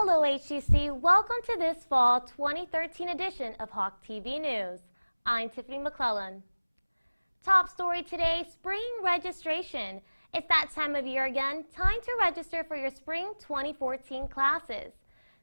Hello HCC, welcome to this fall 2013 edition of Hawk TV News. I'm Tiffany McClelland. Top story today, spring registration. It's that time of year again, time to register for your spring 2014 classes.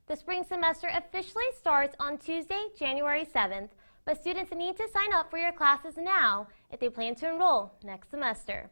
The spring semester officially starts on Tuesday, January 7th, but students need to sign up for your classes now if they plan to enroll next semester.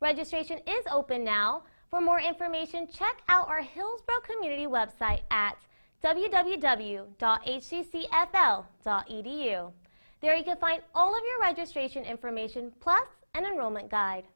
Registration is open now. For more information, check out our Hillsborough community website at www.hccfl.edu. There you can find all of your registration information plus an enrollment guide.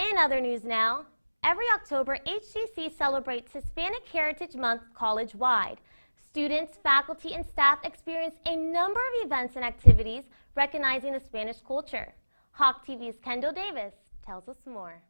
In other news now, every October, HCC celebrates Hispanic Heritage Month college-wide. Students, faculty, and staff experience a number of events and activities recognizing the Spanish culture. Hawk TV's Kendall Davis tells us more.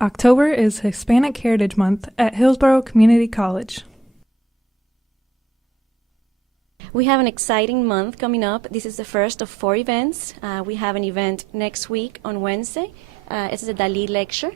October is Hispanic Heritage Month at Hillsborough Community College. We have an exciting month coming up. This is the first of 4 events. We have an event next week on Wednesday. It's the Dali lecture.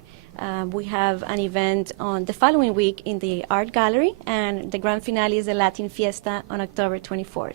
We have an event on the following week in the art gallery, and the grand finale is the Latin Fiesta on October 24th.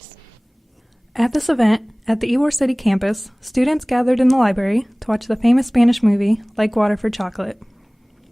At this event, at the Ybor City campus, students gathered in the library to watch the famous Spanish movie, Like Water for Chocolate.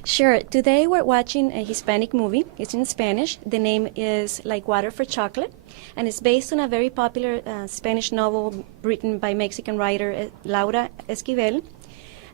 Sure. Today we're watching a Hispanic movie. It's in Spanish. The name is Like Water for Chocolate, and it's based on a very popular Spanish novel written by Mexican writer Laura Esquivel.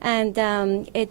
And it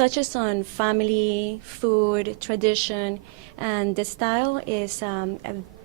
touches on family, food, tradition, and the style is a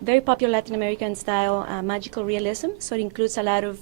very popular Latin American style, magical realism, so it includes a lot of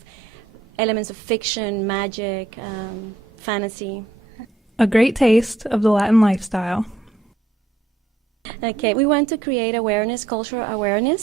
elements of fiction, magic, fantasy. A great taste of the Latin lifestyle. Okay, we want to create awareness, cultural awareness,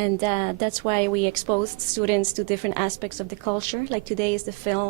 and that's why we expose students to different aspects of the culture. Like today is the film,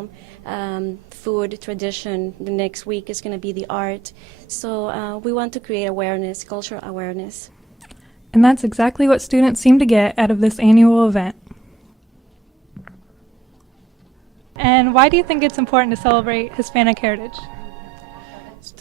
food, tradition. The next week is going to be the art. So we want to create awareness, cultural awareness. And that's exactly what students seem to get out of this annual event. And why do you think it's important to celebrate Hispanic heritage?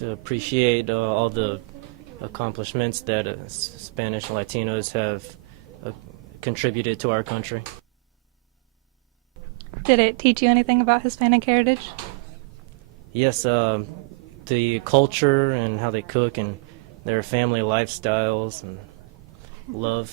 To appreciate all the accomplishments that Spanish Latinos have contributed to our country. Did it teach you anything about Hispanic heritage? Yes, the culture and how they cook and their family lifestyles, love.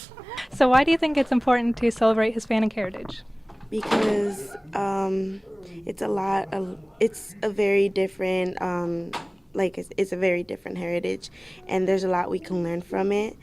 So why do you think it's important to celebrate Hispanic heritage? Because it's a very different, it's a very different heritage, and there's a lot we can learn from it.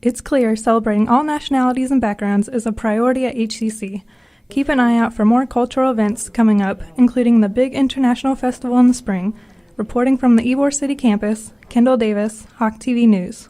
It's clear celebrating all nationalities and backgrounds is a priority at HCC. Keep an eye out for more cultural events coming up, including the big international festival in the spring. Reporting from the Ybor City campus, Kendall Davis, Hawk TV News.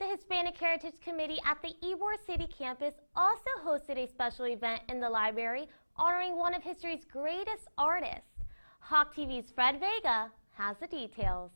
The Hispanic Heritage Committee at the Ybor City campus also hosted a special event in the library honoring one of history's greatest artists. Hawk TV's Fred Vega has the details.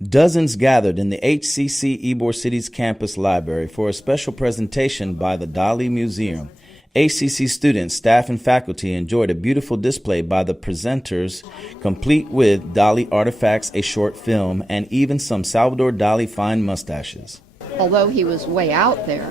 Dozens gathered in the HCC Ybor City's campus library for a special presentation by the Dali Museum. HCC students, staff, and faculty enjoyed a beautiful display by the presenters, complete with Dali artifacts, a short film, and even some Salvador Dali fine mustaches. Although he was way out there,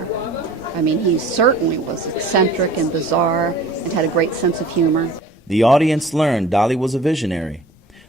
I mean, he certainly was eccentric and bizarre, had a great sense of humor. The audience learned Dali was a visionary,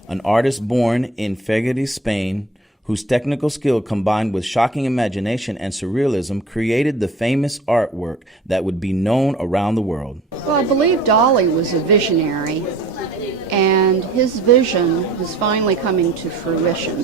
an artist born in Figueres, Spain, whose technical skill combined with shocking imagination and surrealism created the famous artwork that would be known around the world. Well, I believe Dali was a visionary, and his vision is finally coming to fruition.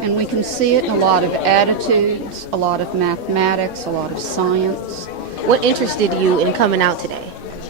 And we can see it in a lot of attitudes, a lot of mathematics, a lot of science. What interested you in coming out?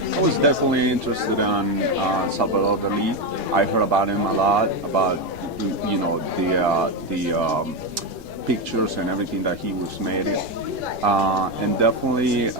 I was definitely interested in Salvador Dali. I heard about him a lot, but the pictures and everything that he was made, and definitely it's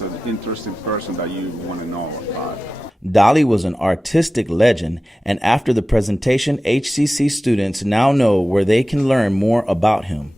an interesting person that you want to know about. Dali was an artistic legend, and after the presentation, HCC students now know where they can learn more about him.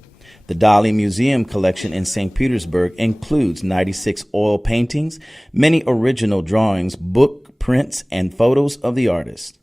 The Dali Museum collection in St. Petersburg includes 96 oil paintings, many original drawings, book prints, and photos of the artist.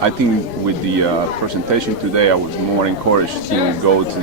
I think with the presentation today, I was more encouraged to go to the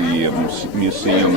museum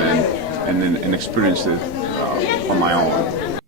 and experience it on my own.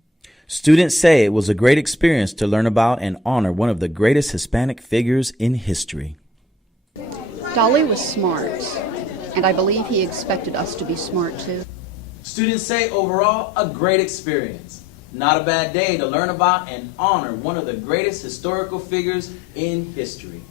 Students say it was a great experience to learn about and honor one of the greatest Hispanic figures in history. Dolly was smart, and I believe he expected us to be smart too. Students say overall a great experience. Not a bad day to learn about and honor one of the greatest historical figures in history.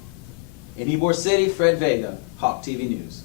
In Ybor City, Fred Vega, Hawk TV News.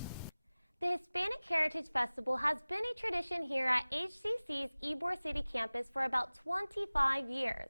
The Hispanic Heritage Festival has been a tradition here at HCC's Ybor City campus for about 25 years.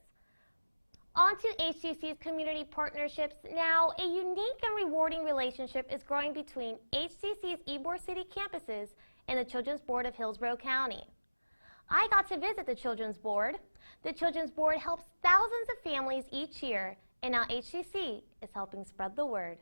On to HCC's community partnerships now. A unique and rewarding relationship is growing between HCC's Ybor City campuses and the Children's Board of Hillsborough County. I got to visit the Children's Board. The Children's Board helps thousands of families each year, and now HCC is helping spread the word.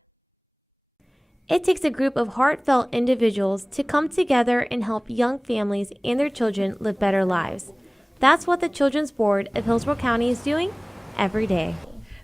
It takes a group of heartfelt individuals to come together and help young families and their children live better lives. That's what the Children's Board of Hillsborough County is doing every day.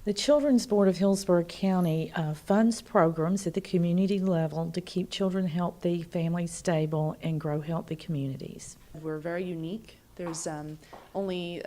The Children's Board of Hillsborough County funds programs at the community level to keep children healthy, families stable, and grow healthy communities. We're very unique. There's only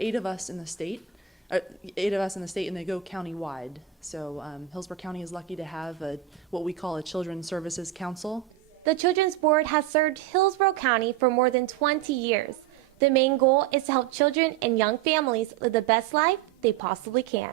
8 of us in the state, and they go county-wide. So Hillsborough County is lucky to have what we call a Children's Services Council. The Children's Board has served Hillsborough County for more than 20 years. The main goal is to help children and young families live the best life they possibly can.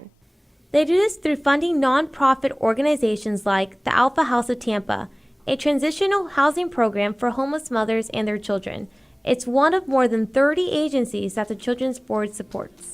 They do this through funding nonprofit organizations like the Alpha House of Tampa, a transitional housing program for homeless mothers and their children. It's one of more than 30 agencies that the Children's Board supports.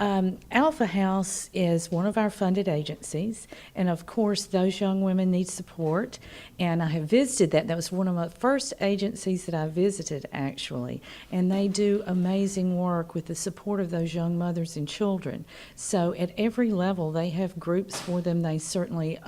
Alpha House is one of our funded agencies, and of course those young women need support, and I have visited that. That was one of the first agencies that I visited, actually, and they do amazing work with the support of those young mothers and children. So at every level they have groups for them. They certainly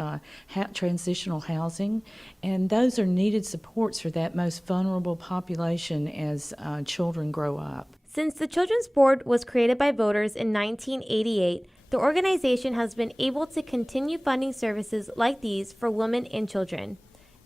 have transitional housing, and those are needed supports for that most vulnerable population as children grow up. Since the Children's Board was created by voters in 1988, the organization has been able to continue funding services like these for women and children.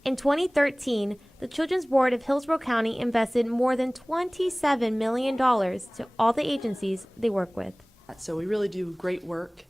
In 2013, the Children's Board of Hillsborough County invested more than $27 million to all the agencies they work with. So we really do great work.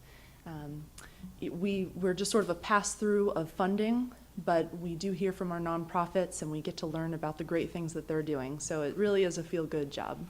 We're just sort of a pass-through of funding, but we do hear from our nonprofits and we get to learn about the great things that they're doing. So it really is a feel-good job.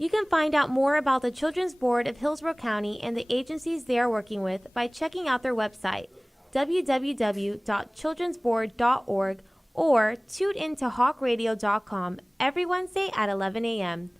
You can find out more about the Children's Board of Hillsborough County and the agencies they are working with by checking out their website, www.childrensboard.org, or tune in to hawkradio.com every Wednesday at 11 a.m.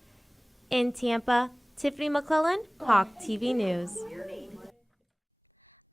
In Tampa, Tiffany McClelland, Hawk TV News.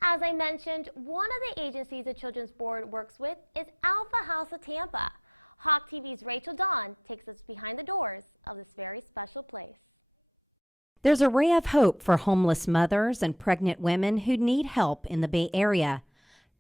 As I mentioned, one of the agencies the Children's Board works with is Alpha House of Tampa. Hawk TV's Rachel Dawn takes us behind the doors of this very special place. There's a ray of hope for homeless mothers and pregnant women who need help in the Bay Area.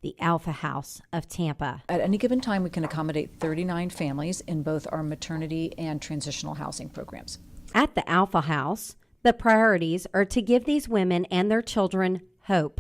The Alpha House of Tampa. At any given time, we can accommodate 39 families in both our maternity and transitional housing programs. At the Alpha House, the priorities are to give these women and their children hope.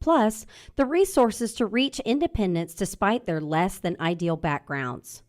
Plus, the resources to reach independence despite their less than ideal backgrounds.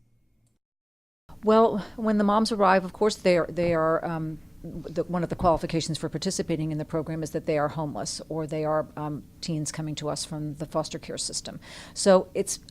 Well, when the moms arrive, of course, they are one of the qualifications for participating in the program is that they are homeless or they are teens coming to us from the foster care system. So it's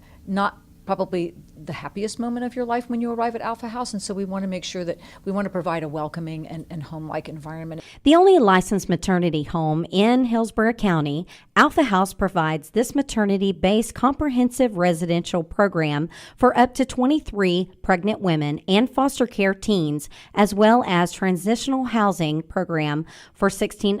not probably the happiest moment of your life when you arrive at Alpha House, and so we want to make sure that we want to provide a welcoming and home-like environment. The only licensed maternity home in Hillsborough County, Alpha House provides this maternity-based comprehensive residential program for up to 23 pregnant women and foster care teens, as well as transitional housing program for 16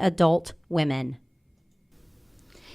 adult women.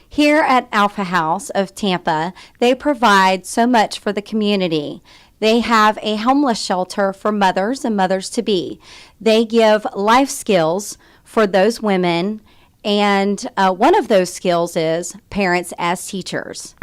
Here at Alpha House of Tampa, they provide so much for the community. They have a homeless shelter for mothers and mothers-to-be. They give life skills for those women, and one of those skills is parents as teachers.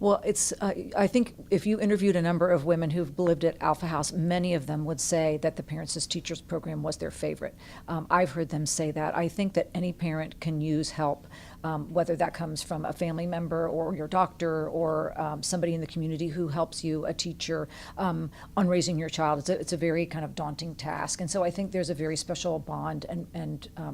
Well, I think if you interviewed a number of women who've lived at Alpha House, many of them would say that the Parents as Teachers program was their favorite. I've heard them say that. I think that any parent can use help, whether that comes from a family member or your doctor or somebody in the community who helps you, a teacher, on raising your child. It's a very kind of daunting task. And so I think there's a very special bond and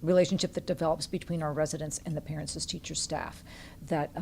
relationship that develops between our residents and the Parents as Teachers staff. That,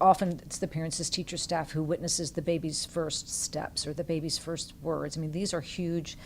often it's the Parents as Teachers staff who witnesses the baby's first steps or the baby's first words. I mean, these are huge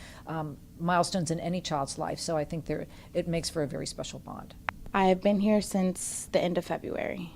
milestones in any child's life, so I think it makes for a very special bond. I have been here since the end of February.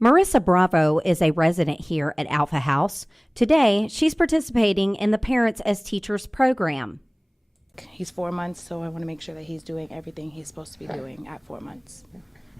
Marissa Bravo is a resident here at Alpha House. Today, she's participating in the Parents as Teachers program. He's 4 months, so I want to make sure that he's doing everything he's supposed to be doing at 4 months.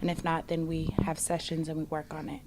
And if not, then we have sessions and we work on it.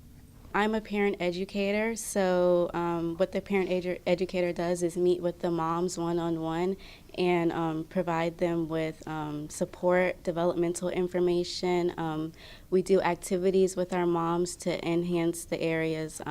I'm a parent educator, so what the parent educator does is meet with the moms one-on-one and provide them with support, developmental information. We do activities with our moms to enhance the areas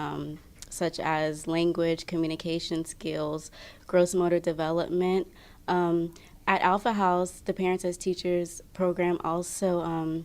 such as language, communication skills, gross motor development. At Alpha House, the Parents as Teachers program also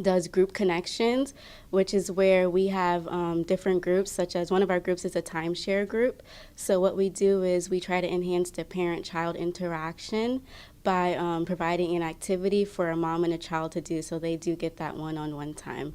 does group connections, which is where we have different groups, such as one of our groups is a timeshare group. So what we do is we try to enhance the parent-child interaction by providing an activity for a mom and a child to do, so they do get that one-on-one time.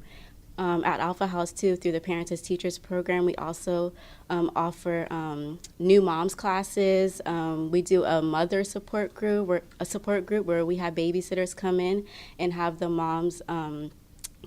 At Alpha House, too, through the Parents as Teachers program, we also offer new moms classes. We do a mother support group, where we have babysitters come in and have the moms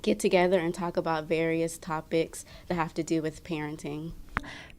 get together and talk about various topics that have to do with parenting.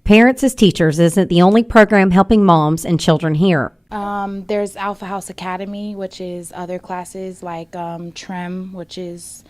Parents as Teachers isn't the only program helping moms and children here. There's Alpha House Academy, which is other classes like TREM, which is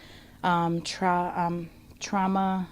trauma,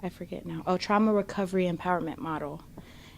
I forget now. Trauma Recovery Empowerment Model.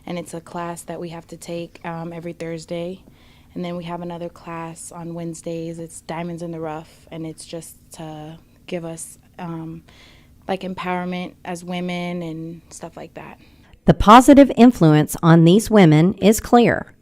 And it's a class that we have to take every Thursday. And then we have another class on Wednesdays. It's Diamonds in the Rough, and it's just to give us empowerment as women and stuff like that. The positive influence on these women is clear.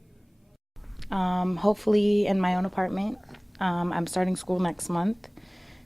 Hopefully in my own apartment. I'm starting school next month.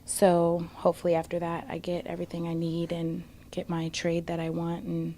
So hopefully after that I get everything I need and get my trade that I want and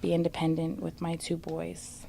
be independent with my 2 boys.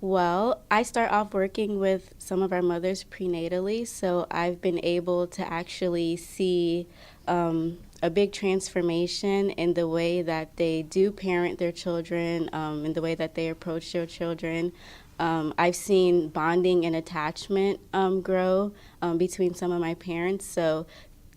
Well, I start off working with some of our mothers prenatally, so I've been able to actually see a big transformation in the way that they do parent their children, in the way that they approach their children. I've seen bonding and attachment grow between some of my parents. So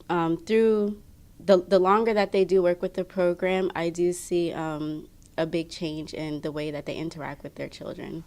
through the longer that they do work with the program, I do see a big change in the way that they interact with their children.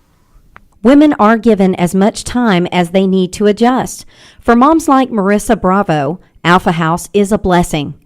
Women are given as much time as they need to adjust. For moms like Marissa Bravo, Alpha House is a blessing,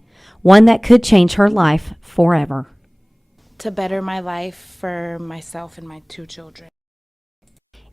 one that could change her life forever. To better my life for myself and my 2 children.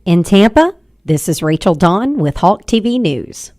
In Tampa, this is Rachel Dawn with Hawk TV News.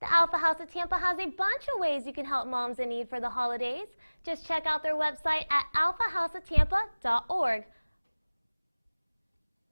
The Alpha House of Tampa has a bunch of ways you can help moms in need for the holidays. Just check out their website at alphahouseoftampa.org.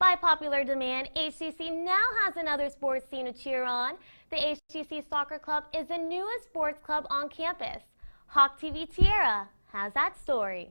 By popular demand, HCC now has another sports team to cheer on. The HCC Soccer Club is the newest sports club on campus. Hawk TV Tierra has that story.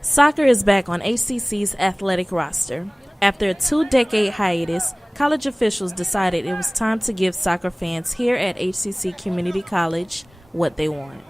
Soccer is back on HCC's athletic roster. After a 2-decade hiatus, college officials decided it was time to give soccer fans here at HCC Community College what they want.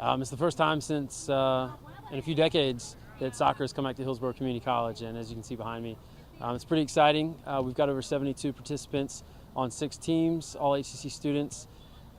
It's the first time since in a few decades that soccer has come back to Hillsborough Community College, and as you can see behind me, it's pretty exciting. We've got over 72 participants on 6 teams, all HCC students.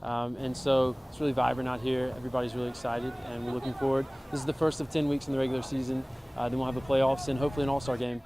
And so it's really vibrant out here. Everybody's really excited, and we're looking forward. This is the first of 10 weeks in the regular season. Then we'll have the playoffs and hopefully an all-star game,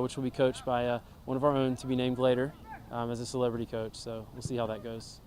which will be coached by one of our own to be named later as a celebrity coach. So we'll see how that goes.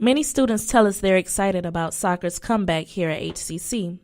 Many students tell us they're excited about soccer's comeback here at HCC.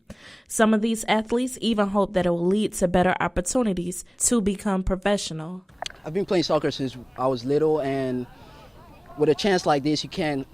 Some of these athletes even hope that it will lead to better opportunities to become professional. I've been playing soccer since I was little, and with a chance like this, you can't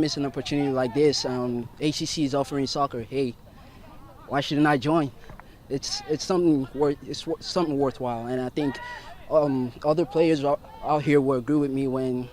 miss an opportunity like this. HCC is offering soccer. Hey, why shouldn't I join? It's something something worthwhile, and I think other players out here will agree with me when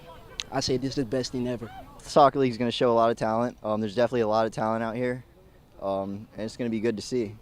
I say this is the best thing ever. The soccer league is going to show a lot of talent. There's definitely a lot of talent out here, and it's going to be good to see.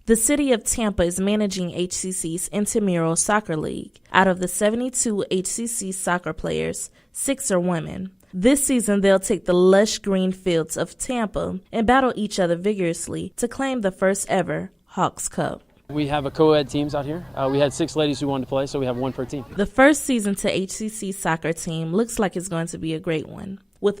The city of Tampa is managing HCC's intramural soccer league. Out of the 72 HCC soccer players, 6 are women. This season, they'll take the lush green fields of Tampa and battle each other vigorously to claim the first ever Hawks Cup. We have a co-ed teams out here. We had 6 ladies who wanted to play, so we have 1 per team. The first season to HCC soccer team looks like it's going to be a great one. With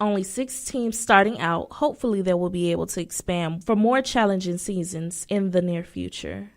only 6 teams starting out, hopefully they will be able to expand for more challenging seasons in the near future.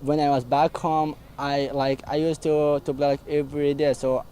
When I was back home, I used to play like every day, so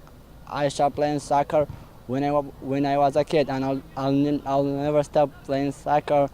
I started playing soccer when I was a kid, and I'll never stop playing soccer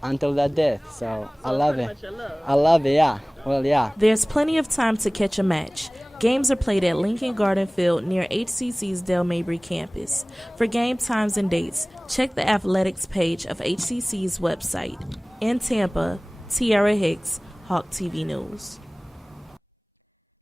until that day. So I love it. I love it, yeah. Well, yeah. There's plenty of time to catch a match. Games are played at Lincoln Garden Field near HCC's Del Mabry campus. For game times and dates, check the athletics page of HCC's website. In Tampa, Tiara Hicks, Hawk TV News.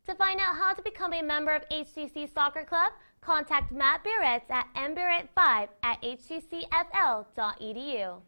To find out how to become a member of HCC Soccer Club, contact Matt Barretts at mbarrett5@hccfl.edu.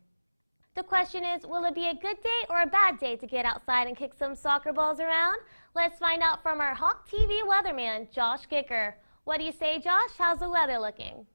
The question is, will it be a good day or a bad day to get outside and kick some soccer balls around? Let's find out from our Hawk TV weatherman, Josh Gicker. What do you say, Josh? How's the weather looking?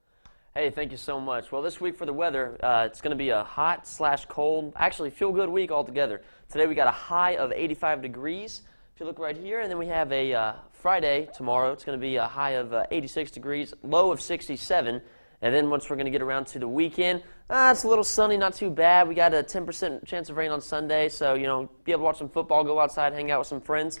Hey, thank you so much. Well, this week for the weather, it's going to be a hot/cold, actually feel-good week altogether. Today we got a high of 85 degrees, if you look right here, and then we have a Friday tomorrow. It's going to be a high of 86 degrees, low of 67, and then once we're going to get around to the weekend, it's a little sunny, not too bad. We got a 10% chance of rain on Sunday, so, you know, be able to watch some football, go outside, hang out with some friends.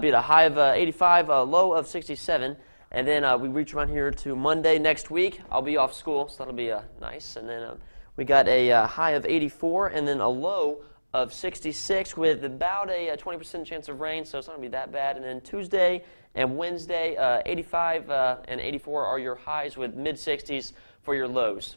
Be at a high of 85, low of 67. And then we reach around here to Monday next week. I'll be off school, so that'll be nice. And then we got a high of 84 and then a low of 66 with about a 20% chance of rain, so it's not going to be that bad. And then Tuesday and Wednesday, 85 and 84 are your highs with mid-60s for your lows.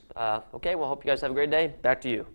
Okay, well, hope you guys have a great day. Back to you.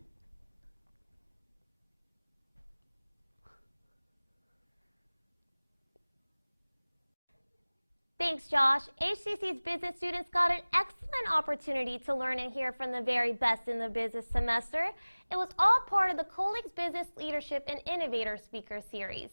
Thanks, Josh. HCC's business students got an excellent opportunity to learn and hear from the very best in the business semester. It was all part of the Colleagues Business Leadership and Innovator Speaker Series.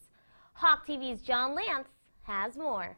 Hawk TV's John Lance has more.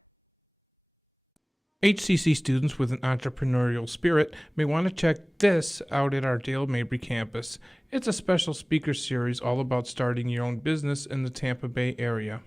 HCC students with an entrepreneurial spirit may want to check this out at our Del Mabry campus. It's a special speaker series all about starting your own business in the Tampa Bay area.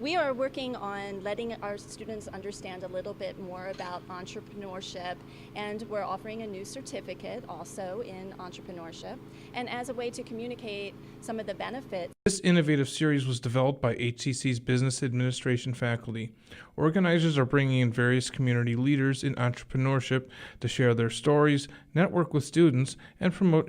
We are working on letting our students understand a little bit more about entrepreneurship, and we're offering a new certificate also in entrepreneurship, and as a way to communicate some of the benefits. This innovative series was developed by HCC's Business Administration faculty. Organizers are bringing in various community leaders in entrepreneurship to share their stories, network with students, and promote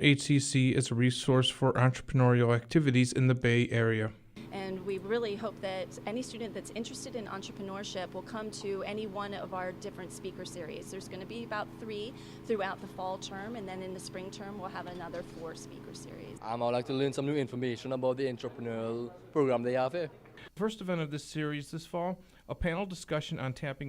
HCC as a resource for entrepreneurial activities in the Bay Area. And we really hope that any student that's interested in entrepreneurship will come to any one of our different speaker series. There's going to be about 3 throughout the fall term, and then in the spring term we'll have another 4 speaker series. I'd like to learn some new information about the entrepreneurial program they have here. First event of this series this fall, a panel discussion on tapping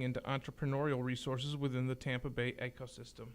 into entrepreneurial resources within the Tampa Bay ecosystem.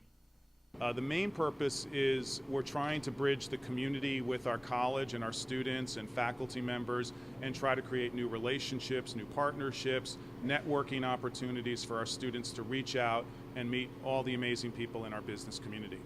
The main purpose is we're trying to bridge the community with our college and our students and faculty members and try to create new relationships, new partnerships, networking opportunities for our students to reach out and meet all the amazing people in our business community.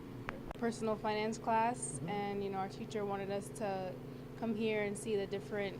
Personal finance class, and our teacher wanted us to come here and see the different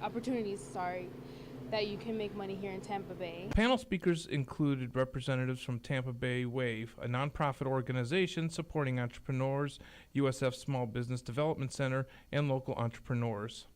opportunities that you can make money here in Tampa Bay. Panel speakers included representatives from Tampa Bay WAVE, a nonprofit organization supporting entrepreneurs, USF Small Business Development Center, and local entrepreneurs.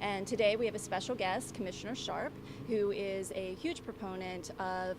And today we have a special guest, Commissioner Sharp, who is a huge proponent of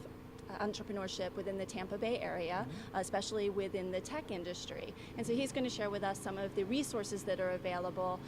entrepreneurship within the Tampa Bay area, especially within the tech industry. And so he's going to share with us some of the resources that are available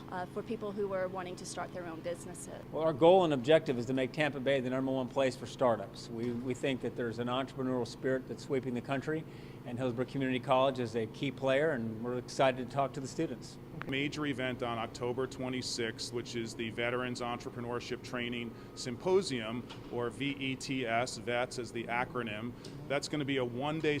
for people who are wanting to start their own businesses. Well, our goal and objective is to make Tampa Bay the #1 place for startups. We think that there's an entrepreneurial spirit that's sweeping the country, and Hillsborough Community College is a key player, and we're excited to talk to the students. Major event on October 26th, which is the Veterans Entrepreneurship Training Symposium, or VETS, VETS is the acronym. That's going to be a one-day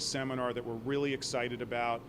seminar that we're really excited about.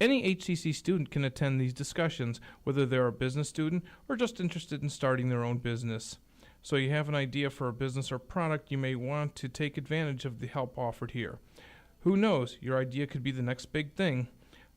Any HCC student can attend these discussions, whether they're a business student or just interested in starting their own business. So you have an idea for a business or product, you may want to take advantage of the help offered here. Who knows, your idea could be the next big thing.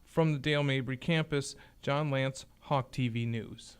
From the Dale Mabry campus, John Lance, Hawk TV News.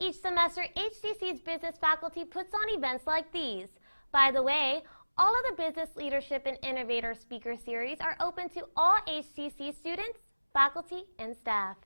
Each semester, HCC's business faculty puts on events like these. By the way, all of the Business Leadership and Innovator Speaker Series are open to all HCC students, faculty, and staff.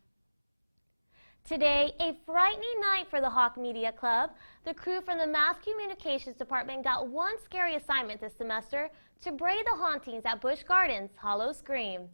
Today, a frightening night for the Hawk Media Club. The crew from the Mass Communications Department got one scary assignment this semester: to brave the hauntings at Busch Gardens' Hollow Scream.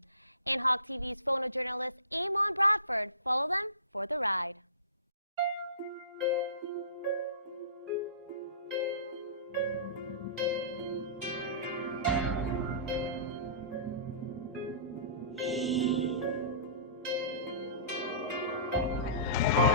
And Hawk TV's photojournalist Amon Bradford followed them for the ride.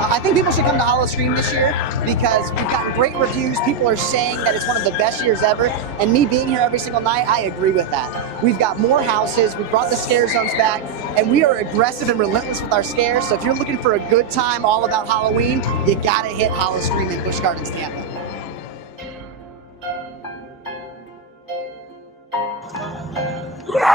I think people should come to Hollow Scream this year because we've got great reviews. People are saying that it's one of the best years ever. And me being here every single night, I agree with that. We've got more houses, we're going to stairs like that, and we are aggressive and relentless with our standards. So if you're looking for a good time all about Halloween, you gotta hit Hollow Scream and Busch Gardens Tampa.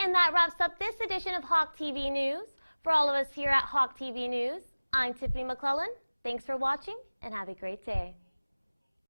And that wraps up this edition of Hawk TV News. For all of us here at Hawk TV News, I'm Tiffany McClelland. Thanks for watching and have a great day.